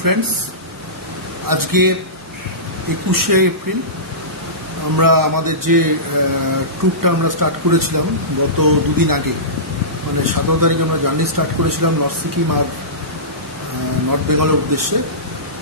Friends, আজকে 21শে April আমরা আমাদের যে ট্যুরটা আমরা স্টার্ট করেছিলাম গত দুদিন আগে, মানে 17 তারিখে আমরা জার্নি স্টার্ট করেছিলাম নর্থ সিকিম আর নর্থ বেঙ্গলের উদ্দেশ্যে।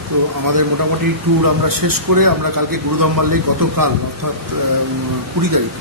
তো আমাদের মোটামুটি ট্যুর আমরা শেষ করে আমরা কালকে গুরুদাম্বার লেক, গতকাল অর্থাৎ 20 তারিখ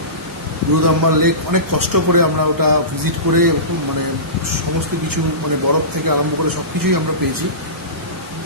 গুরুদাম্বার লেক অনেক কষ্ট করে আমরা ওটা ভিজিট করে, মানে সমস্ত কিছু মানে বরফ থেকে আরম্ভ করে সব কিছুই আমরা পেয়েছি,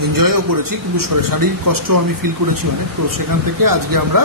এনজয়ও করেছি, কিন্তু শারীরিক কষ্ট আমি ফিল করেছি অনেক। তো সেখান থেকে আজকে আমরা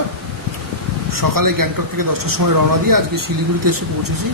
সকালে গ্যাংটক থেকে 10টার সময় রওনা দিয়ে আজকে শিলিগুড়িতে এসে পৌঁছেছি।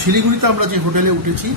শিলিগুড়িতে আমরা যে হোটেলে উঠেছি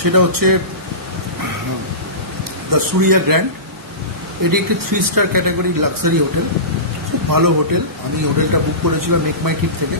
সেটা হচ্ছে দ্য সুরিয়া গ্র্যান্ড। এটি একটি 3 স্টার ক্যাটাগরি লাক্সারি হোটেল, খুব ভালো হোটেল। আমি হোটেলটা বুক করেছিলাম মেক মাই ট্রিপ থেকে।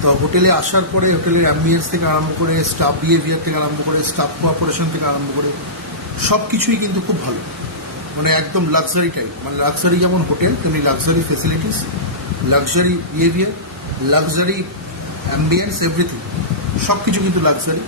তো হোটেলে আসার পরে হোটেলের অ্যাম্বিয়েন্স থেকে আরম্ভ করে, স্টাফ বিহেভিয়ার থেকে আরম্ভ করে, স্টাফ কোঅপারেশন থেকে আরম্ভ করে সব কিছুই কিন্তু খুব ভালো, মানে একদম লাক্সারি টাইপ। মানে লাক্সারি যেমন হোটেল তেমনি luxury facilities, luxury behaviour, luxury ambience, everything সব কিছু কিন্তু লাক্সারি।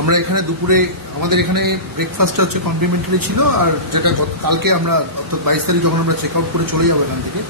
আমরা এখানে দুপুরে আমাদের এখানে ব্রেকফাস্টটা হচ্ছে কমপ্লিমেন্টারি ছিল, আর যেটা কালকে আমরা অর্থাৎ 22 তারিখ যখন আমরা চেক আউট করে চলে যাবো এখান থেকে,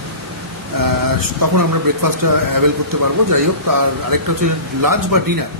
তখন আমরা ব্রেকফাস্টটা অ্যাভেল করতে পারবো। যাই হোক, তার আরেকটা হচ্ছে লাঞ্চ বা ডিনার,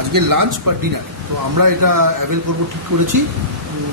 আজকে লাঞ্চ বা ডিনার। তো আমরা এটা অ্যাভেল করবো ঠিক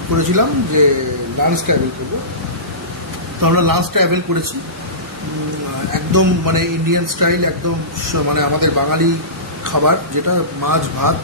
করেছিলাম যে লাঞ্চটা অ্যাভেল করবো। তো আমরা লাঞ্চটা অ্যাভেল করেছি, একদম মানে ইন্ডিয়ান স্টাইল, একদম মানে আমাদের বাঙালি খাবার, যেটা মাছ ভাত,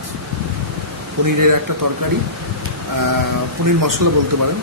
পনিরের একটা তরকারি, পনির মশলা বলতে পারেন।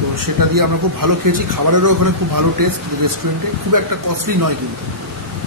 তো সেটা দিয়ে আমরা খুব ভালো খেয়েছি। খাবারেরও ওখানে খুব ভালো টেস্ট রেস্টুরেন্টে, খুব একটা কস্টলি নয়, কিন্তু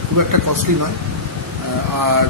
খুব একটা কস্টলি নয়। আর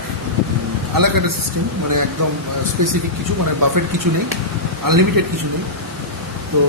আলাকাটা সিস্টেম, মানে একদম স্পেসিফিক কিছু, মানে বাফেট কিছু নেই, আনলিমিটেড কিছু নেই। তো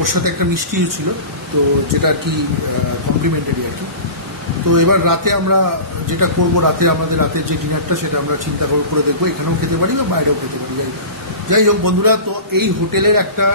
ওর সাথে একটা মিষ্টিও ছিল, তো যেটা আর কি কমপ্লিমেন্টারি আর কি। তো এবার রাতে আমরা যেটা করবো, আমাদের রাতের যে ডিনারটা সেটা আমরা চিন্তা করে দেখবো, এখানেও খেতে পারি বা বাইরেও খেতে পারি। যাই হোক বন্ধুরা, তো এই হোটেলের একটা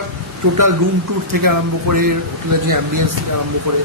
টোটাল রুম ট্যুর থেকে আরম্ভ করে, হোটেলের যে অ্যাম্বিয়েন্স থেকে আরম্ভ করে,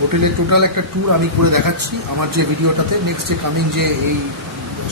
হোটেলের টোটাল একটা ট্যুর আমি করে দেখাচ্ছি আমার যে ভিডিওটাতে। নেক্সট যে কামিং যে এই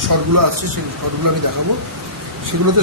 শর্টগুলো আসছে সেই শর্টগুলো আমি দেখাবো, সেগুলোতে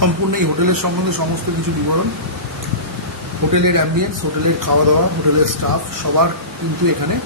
সম্পূর্ণ এই হোটেলের সম্বন্ধে সমস্ত কিছু বিবরণ, হোটেলের অ্যাম্বিয়েন্স, হোটেলের খাওয়া দাওয়া, হোটেলের স্টাফ, সবার কিন্তু এখানে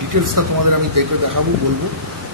ডিটেলসটা তোমাদের আমি দেখাবো, বলবো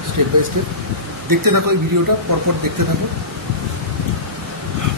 স্টেপ বাই স্টেপ। দেখতে থাকো এই ভিডিওটা, পরপর দেখতে থাকো,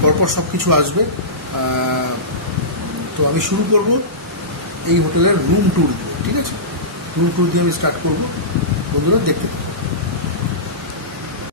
পরপর সব কিছু আসবে। তো আমি শুরু করব এই হোটেলের রুম ট্যুর দিয়ে, ঠিক আছে? রুম ট্যুর দিয়ে আমি স্টার্ট করব, বন্ধুরা দেখতে থাকো।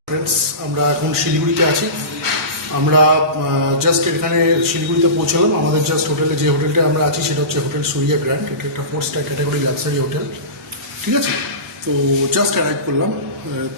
ফ্রেন্ডস, আমরা এখন শিলিগুড়িতে আছি। আমরা জাস্ট এখানে শিলিগুড়িতে পৌঁছালাম। আমাদের জাস্ট হোটেলে, যে হোটেলটা আমরা আছি সেটা হচ্ছে হোটেল সুরিয়া গ্র্যান্ড। এটা একটা 4 স্টার ক্যাটাগরি লাক্সারি হোটেল, ঠিক আছে? তো জাস্ট অ্যারাইভ করলাম।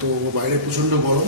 তো বাইরে প্রচণ্ড গরম।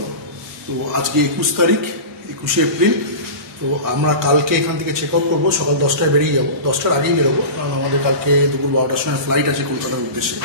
তো আজকে 21শে এপ্রিল। তো আমরা কালকে এখান থেকে চেক আউট করবো, সকাল 10টায় বেরিয়ে যাবো, 10টার আগেই বেরোবো, কারণ আমাদের কালকে দুপুর 12টার সময় ফ্লাইট আছে কলকাতার উদ্দেশ্যে।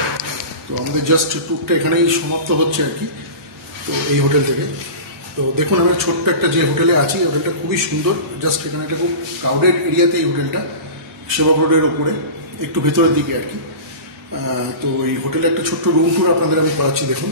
তো আমাদের জাস্ট ট্যুরটা এখানেই সমাপ্ত হচ্ছে আর কি, তো এই হোটেল থেকে। তো দেখুন, আমরা ছোট্ট একটা যে হোটেলে আছি, হোটেলটা খুবই সুন্দর। জাস্ট এখানে একটা খুব ক্রাউডেড এরিয়াতে এই হোটেলটা, সেবক রোডের ওপরে একটু ভেতরের দিকে আর কি। তো এই হোটেলে একটা ছোট্ট রুম ট্যুর আপনাদের আমি করাচ্ছি, দেখুন,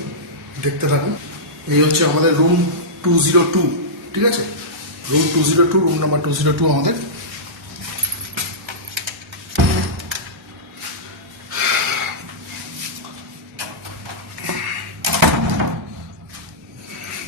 দেখতে থাকুন। এই হচ্ছে আমাদের রুম 202, ঠিক আছে? রুম 202, রুম নাম্বার 202 আমাদের।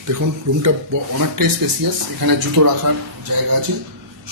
দেখুন, রুমটা অনেকটাই স্পেসিয়াস। এখানে জুতো রাখার জায়গা আছে,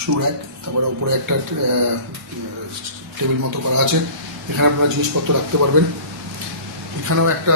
শু র্যাক, তারপরে উপরে একটা টেবিল মতো করা আছে, এখানে আপনারা জিনিসপত্র রাখতে পারবেন। এখানেও একটা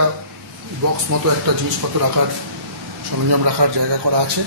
বক্স মতো একটা জিনিসপত্র রাখার, সরঞ্জাম রাখার জায়গা করা আছে।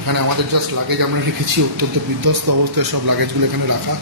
এখানে আমাদের জাস্ট লাগেজ আমরা রেখেছি, অত্যন্ত বিধ্বস্ত অবস্থায় সব লাগেজগুলো এখানে রাখা।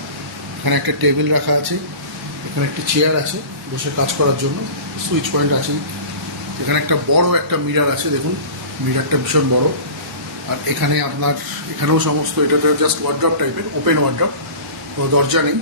এখানে একটা টেবিল রাখা আছে, এখানে একটা চেয়ার আছে বসে কাজ করার জন্য, সুইচ পয়েন্ট আছে। এখানে একটা বড় একটা মিরার আছে, দেখুন, মিরারটা ভীষণ বড়। আর এখানে আপনার এখানেও সমস্ত, এটা জাস্ট ওয়ার্ড্রপ টাইপের, ওপেন ওয়ার্ড্রপ, কোনো দরজা নেই।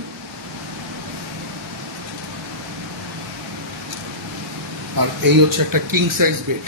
আর এই হচ্ছে একটা কিং সাইজ বেড,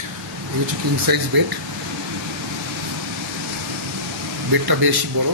এই হচ্ছে কিং সাইজ বেড। বেডটা বেশি বড়,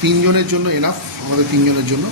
3 জনের জন্য এনাফ, আমাদের 3 জনের জন্য।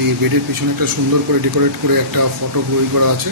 এই বেডের পিছনে একটা সুন্দর করে ডেকোরেট করে একটা ফটো তৈরি করা আছে,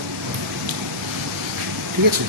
ঠিক আছে?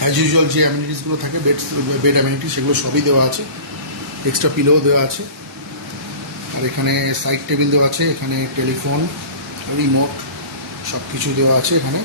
অ্যাজ ইউজুয়াল যে অ্যামিনিটিসগুলো থাকে, বেড অ্যামিনিটি, সেগুলো সবই দেওয়া আছে। এক্সট্রা পিলো দেওয়া আছে। আর এখানে সাইড টেবিল দেওয়া আছে, এখানে টেলিফোন, রিমোট সব কিছু দেওয়া আছে এখানে।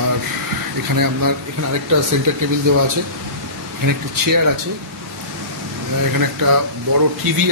আর এখানে আপনার এখানে আরেকটা সেন্টার টেবিল দেওয়া আছে, এখানে একটা চেয়ার আছে, এখানে একটা বড় টিভি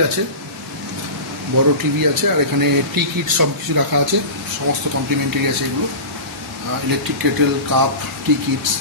আছে, আর এখানে টি কিট সব কিছু রাখা আছে, সমস্ত কমপ্লিমেন্টারি আছে এগুলো, ইলেকট্রিক কেটেল, কাপ, টি কিটস।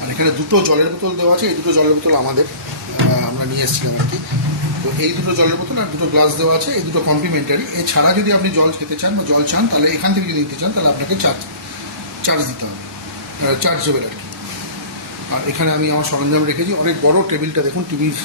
আর এখানে দুটো জলের বোতল দেওয়া আছে, এই দুটো জলের বোতল আমাদের, আমরা নিয়ে এসেছিলাম আর কি। তো এই দুটো জলের বোতল আর দুটো গ্লাস দেওয়া আছে, এই দুটো কমপ্লিমেন্টারি। এছাড়া যদি আপনি জল খেতে চান বা জল চান, তাহলে এখান থেকে যদি নিতে চান তাহলে আপনাকে চার্জ দিতে হবে, চার্জেবল আর কি। আর এখানে আমি আমার সরঞ্জাম রেখেছি, অনেক বড় টেবিলটা দেখুন, টিভির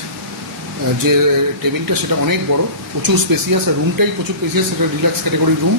যে টেবিলটা সেটা অনেক বড়, প্রচুর স্পেসিয়াস, আর রুমটাই প্রচুর স্পেসিয়াস। এটা রিল্যাক্স ক্যাটাগরি রুম,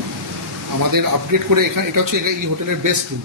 আমাদের আপগ্রেড করে এখানে, এটা হচ্ছে এই হোটেলের বেস্ট রুম।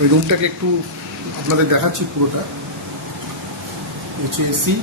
ওই রুমটাকে একটু আপনাদের দেখাচ্ছি পুরোটা। হচ্ছে এসি,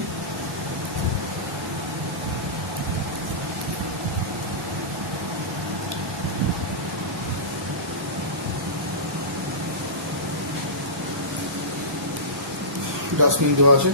ডাস্টবিন দেওয়া আছে।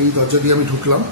এই দরজা দিয়ে আমি ঢুকলাম,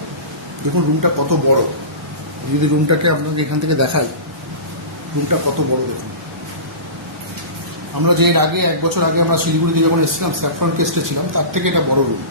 দেখুন রুমটা কত বড়। যদি রুমটাকে আপনাদের এখান থেকে দেখাই, রুমটা কত বড় দেখুন। আমরা যে আগে 1 বছর আগে আমরা শিলিগুড়িতে যখন এসেছিলাম, স্যাফরন কেস্টে ছিলাম, তার থেকে এটা বড় রুম।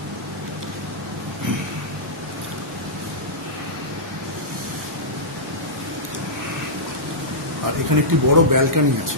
আর এখানে একটি বড় ব্যালকানি আছে,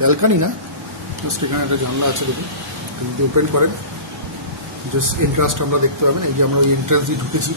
ব্যালকানি না, জাস্ট এখানে একটা জানলা আছে, দেখুন যদি ওপেন করেন জাস্ট এন্ট্রান্সটা আমরা দেখতে পাবেন। এই যে আমরা ওই এন্ট্রান্স দিয়ে ঢুকেছি,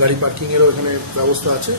গাড়ি পার্কিংয়েরও এখানে ব্যবস্থা আছে।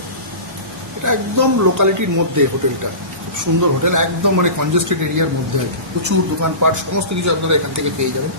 এটা একদম লোকালিটির মধ্যে হোটেলটা, খুব সুন্দর হোটেল, একদম মানে কনজেস্টেড এরিয়ার মধ্যে আর কি। প্রচুর দোকানপাট, সমস্ত কিছু আপনারা এখান থেকে পেয়ে যাবেন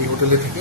এই হোটেলে থেকে।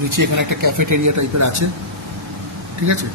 নিচে এখানে একটা ক্যাফেটেরিয়া টাইপের আছে, ঠিক আছে।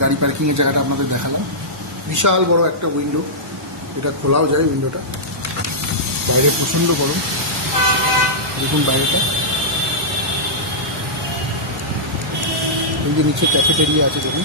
গাড়ি পার্কিংয়ের জায়গাটা আপনাদের দেখালাম, বিশাল বড় একটা উইন্ডো, এটা খোলাও যায় উইন্ডোটা। বাইরে প্রচণ্ড গরম, দেখুন বাইরেটা। এই যে নিচে ক্যাফেটেরিয়া আছে, দেখুন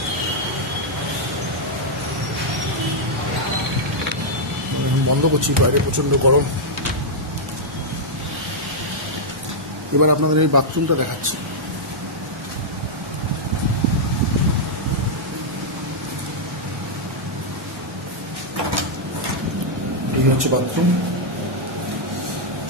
বন্ধ করছি, বাইরে প্রচণ্ড গরম। এবার আপনাদের এই বাথরুমটা দেখাচ্ছি। এই হচ্ছে বাথরুম,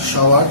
শাওয়ার,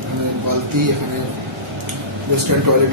এখানে বালতি, এখানে ওয়েস্টার্ন টয়লেট,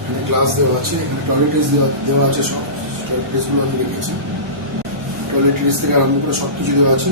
এখানে গ্লাস দেওয়া আছে, এখানে টয়লেট্রিজ দেওয়া আছে, সব টয়লেট্রিজগুলো আমি রেখেছি। টয়লেট্রিজ থেকে আরম্ভ করে সব কিছু দেওয়া আছে।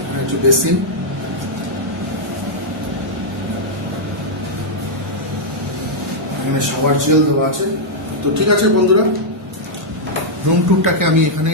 এখানে হচ্ছে বেসিন, এখানে শাওয়ার জেল দেওয়া আছে। তো ঠিক আছে বন্ধুরা, রুম ট্যুরটাকে আমি এখানে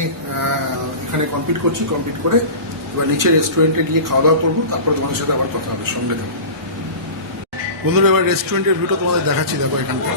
কমপ্লিট করছি। কমপ্লিট করে এবার নিচে রেস্টুরেন্টে গিয়ে খাওয়া দাওয়া করবো, তারপর তোমাদের সাথে আবার কথা হবে, সঙ্গে থাকো বন্ধুরা। এবার রেস্টুরেন্টের ভিউটা তোমাদের দেখাচ্ছি, দেখো এখানটা।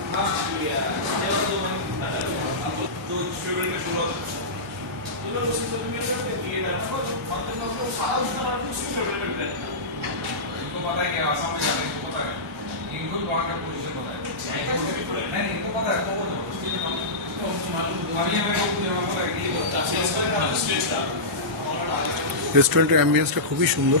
রেস্টুরেন্টের অ্যাম্বিয়েন্সটা খুবই সুন্দর।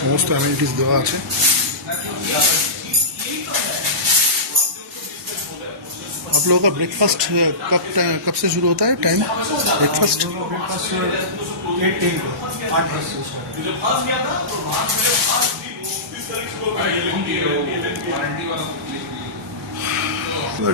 সমস্ত অ্যামেনিটিস দেওয়া আছে। आप लोगों का ब्रेकफास्ट कब से शुरू होता है टाइम ब्रेकफास्ट?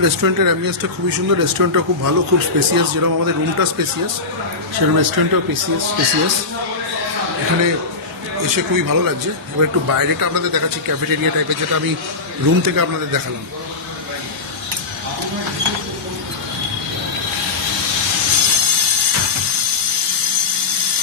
রেস্টুরেন্টের অ্যাম্বিয়েন্সটা খুবই সুন্দর, রেস্টুরেন্টটা খুব ভালো, খুব স্পেসিয়াস। যেরকম আমাদের রুমটা স্পেসিয়াস, সেরকম রেস্টুরেন্টটাও স্পেসিয়াস। এখানে এসে খুবই ভালো লাগছে। এবার একটু বাইরেটা আপনাদের দেখাচ্ছি, ক্যাফেটেরিয়া টাইপের, যেটা আমি রুম থেকে আপনাদের দেখালাম।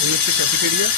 এই হচ্ছে ক্যাফেটেরিয়া।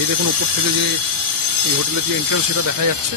এই দেখুন উপর থেকে যে এই হোটেলের যে এন্ট্রান্স সেটা দেখা যাচ্ছে।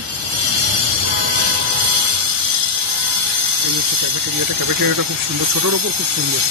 এই হচ্ছে ক্যাফেটেরিয়াটা খুব সুন্দর, ছোটোর ওপর খুব সুন্দর।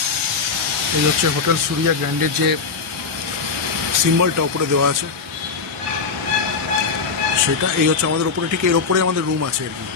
এই হচ্ছে হোটেল সুরিয়া গ্র্যান্ডের যে সিম্বলটা ওপরে দেওয়া আছে সেটা। এই হচ্ছে আমাদের ওপরে, ঠিক এর ওপরে আমাদের রুম আছে আর কি।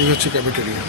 এই হচ্ছে ক্যাফেটেরিয়া।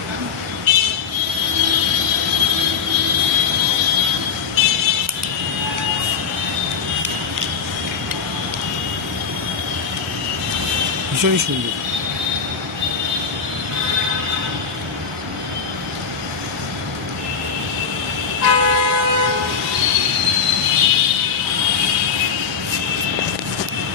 ভীষণই সুন্দর।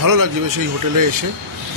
ভালো লাগছে বেশ এই হোটেলে এসে,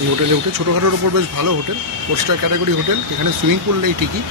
এই হোটেলে উঠে। ছোটোখাটোর ওপর বেশ ভালো হোটেল, 4 স্টার ক্যাটাগরি হোটেল। এখানে সুইমিং পুল নেই ঠিকই,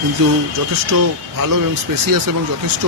কিন্তু যথেষ্ট ভালো এবং স্পেসিয়াস এবং যথেষ্ট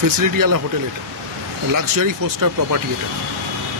ফেসিলিটিওয়ালা হোটেল এটা। লাক্সারি 4 স্টার প্রপার্টি এটা।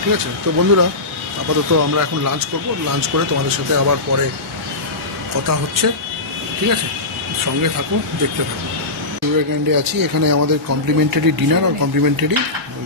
ঠিক আছে, তো বন্ধুরা আপাতত আমরা এখন লাঞ্চ করব। লাঞ্চ করে তোমাদের সাথে আবার পরে কথা হচ্ছে। ঠিক আছে, সঙ্গে থাকুন, দেখতে থাকুন। গ্র্যান্ডে আছি, এখানে আমাদের কমপ্লিমেন্টারি ডিনার আর কমপ্লিমেন্টারি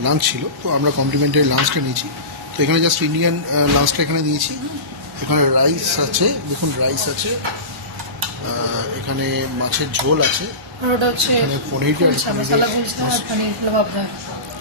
লাঞ্চ ছিল। তো আমরা কমপ্লিমেন্টারি লাঞ্চটা নিয়েছি। তো এখানে জাস্ট ইন্ডিয়ান লাঞ্চটা এখানে নিয়েছি। এখানে রাইস আছে, দেখুন রাইস আছে, এখানে মাছের ঝোল আছে, এখানে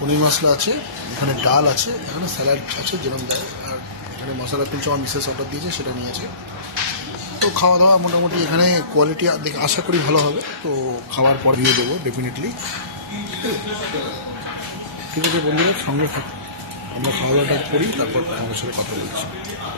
পনির মশলা আছে, এখানে ডাল আছে, এখানে স্যালাড আছে যেরকম দেয়, আর এখানে মশলা কুলচা আমার মিসেস অর্ডার দিয়েছে, সেটা নিয়েছে। তো খাওয়া দাওয়া মোটামুটি এখানে কোয়ালিটি আশা করি ভালো হবে। তো খাওয়ার পর দিয়ে দেবো ডেফিনেটলি। ঠিক আছে বন্ধুরা, সঙ্গে থাকুন, আমরা খাওয়া দাওয়াটা করি, তারপর আমার সাথে কথা বলছি।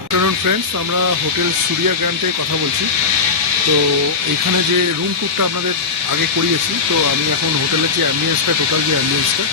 আফটারনুন ফ্রেন্ডস, আমরা হোটেল সুরিয়া গ্র্যান্ড থেকে কথা বলছি। তো এইখানে যে রুম ট্যুরটা আপনাদের আগে করিয়েছি, তো আমি এখন হোটেলের যে অ্যাম্বিয়েন্সটা, টোটাল যে অ্যাম্বিয়েন্সটা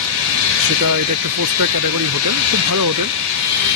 সেটা, এটা একটা 4 স্টার ক্যাটাগরি হোটেল, খুব ভালো হোটেল,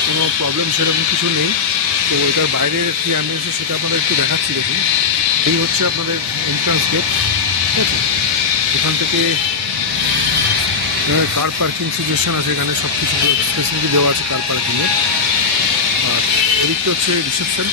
কোনো প্রবলেম সেরকম কিছু নেই। তো এটার বাইরের কী অ্যাম্বিয়েন্স সেটা আপনাদের একটু দেখাচ্ছি। দেখুন, এই হচ্ছে আপনাদের এন্ট্রান্স গেট। ঠিক আছে, এখান থেকে কার পার্কিং সিচুয়েশন আছে, এখানে সব কিছু ফেসিলিটি দেওয়া আছে কার পার্কিংয়ের। আর এদিকটা হচ্ছে রিসেপশন,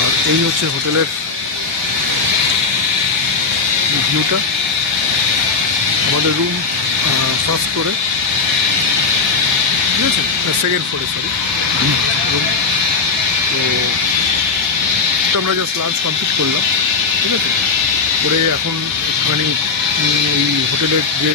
আর এই হচ্ছে হোটেলের ভিউটা। আমাদের রুম ফার্স্ট ফ্লোরে, ঠিক আছে, সেকেন্ড ফ্লোরে, সরি রুম। তো আমরা জাস্ট লাঞ্চ কমপ্লিট করলাম। ঠিক আছে, করে এখন একটুখানি এই হোটেলের যে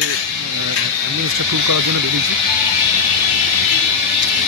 অ্যাম্বিয়েন্সটা ট্যুর করার জন্য বেরিয়েছি।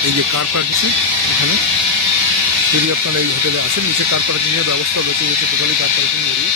এই যে কার পার্কিং, এখানে যদি আপনারা এই হোটেলে আসেন, নিচে কার পার্কিংয়ের ব্যবস্থা রয়েছে, এই হচ্ছে টোটালি কার পার্কিং এরিয়া।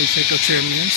এই সাইডটা হচ্ছে অ্যাম্বিয়েন্স।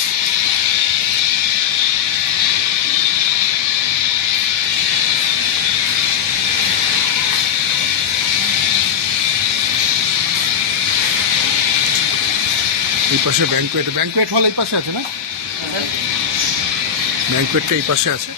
এই পাশে ব্যাঙ্কুয়েট হল এই পাশে আছে না? ব্যাঙ্কুয়েটটা এই পাশে আছে।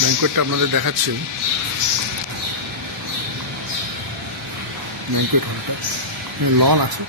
ব্যাঙ্কুয়েটটা আপনাদের দেখাচ্ছি। ব্যাঙ্কুয়েট হলটা লন আছে।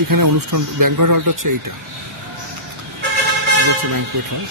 এইখানে অনুষ্ঠান, ব্যাঙ্কুয়েট হলটা হচ্ছে এইটা, হচ্ছে ব্যাঙ্কুয়েট হল।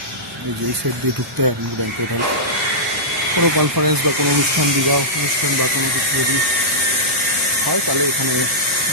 এই যে এই সাইড দিয়ে ঢুকতে হয় আপনার ব্যাঙ্কুয়েট হল। কোনো কনফারেন্স বা কোনো অনুষ্ঠান, বিবাহ অনুষ্ঠান বা কোনো কিছু যদি হয় তাহলে এখানে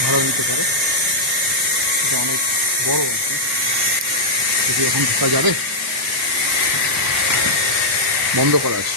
ভাড়া নিতে পারে। এটা অনেক বড় আছে, যদি এখন ঢোকা যাবে, বন্ধ করা আছে।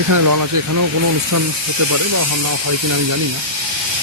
এখানে লন আছে, এখানেও কোনো অনুষ্ঠান হতে পারে বা না হয় কিনা আমি জানি না,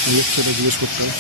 আমি সেটা জিজ্ঞেস করতে হবে।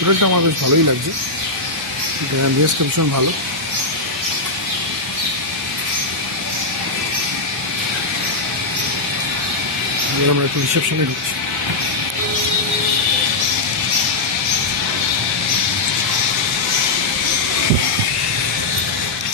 হোটেলটা আমার বেশ ভালোই লাগছে, অ্যাম্বিয়েন্সটা ভীষণ ভালো। আমরা একটু রিসেপশনে ঢুকছি।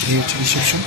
এই হচ্ছে রিসেপশন।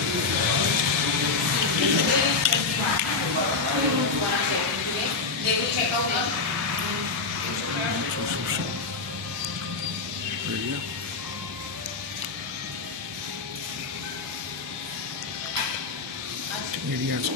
এরিয়া আছে,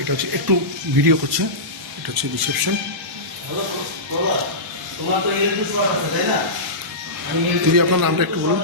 এটা হচ্ছে একটু ভিডিও করছে, এটা হচ্ছে রিসেপশন। দিদি আপনার নামটা একটু বলুন।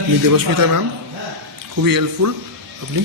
আপনি দেবস্মিতা ম্যাম, খুবই হেল্পফুল, আপনি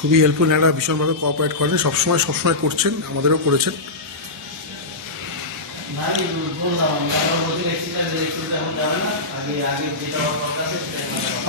খুবই হেল্পফুল, ম্যাডাম ভীষণভাবে কোঅপারেট করেন, সবসময় করছেন, আমাদেরও করেছেন।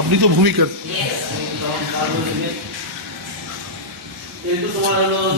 আপনি তো ভূমিকা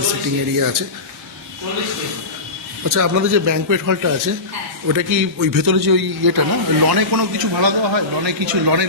সিটিং এরিয়া আছে। আচ্ছা, আপনাদের যে ব্যাঙ্কোয়েট হলটা আছে ওটা কি ওই ভেতরে যে ওই ইয়েটা না, লনে কোনো কিছু ভাড়া দেওয়া হয়? লনে কিছু লনে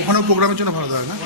ওখানেও প্রোগ্রামের জন্য ভাড়া দেওয়া হয় না?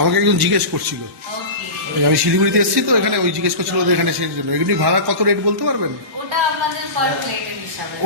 আমাকে একজন জিজ্ঞেস করছিল, আমি শিলিগুড়িতে এসেছি তো এখানে, ওই জিজ্ঞেস করছিল ওদের এখানে, সেই জন্য। এগুলি ভাড়া কত রেট বলতে পারবেন?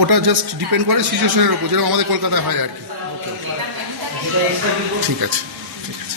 ওটা জাস্ট ডিপেন্ড করে সিচুয়েশনের উপর, যেরকম আমাদের কলকাতায় হয় আর কি। ঠিক আছে, ঠিক আছে,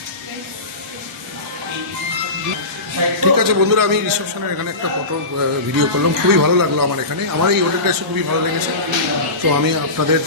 ঠিক আছে বন্ধুরা, আমি রিসেপশনের এখানে একটা ফটো ভিডিও করলাম, খুবই ভালো লাগলো আমার এখানে, আমার এই হোটেলটা এসে খুবই ভালো লেগেছে। তো আমি আপনাদের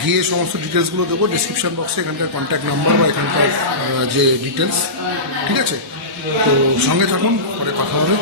গিয়ে সমস্ত ডিটেলসগুলো দেবো ডিসক্রিপশান বক্সে, এখানকার কন্ট্যাক্ট নাম্বার বা এখানকার যে ডিটেলস, ঠিক আছে? তো সঙ্গে থাকুন, পরে কথা হবে।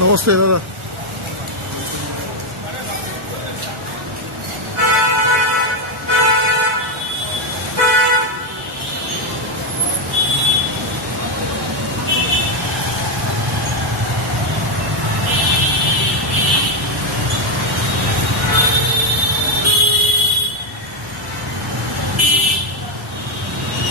নমস্তে দাদা।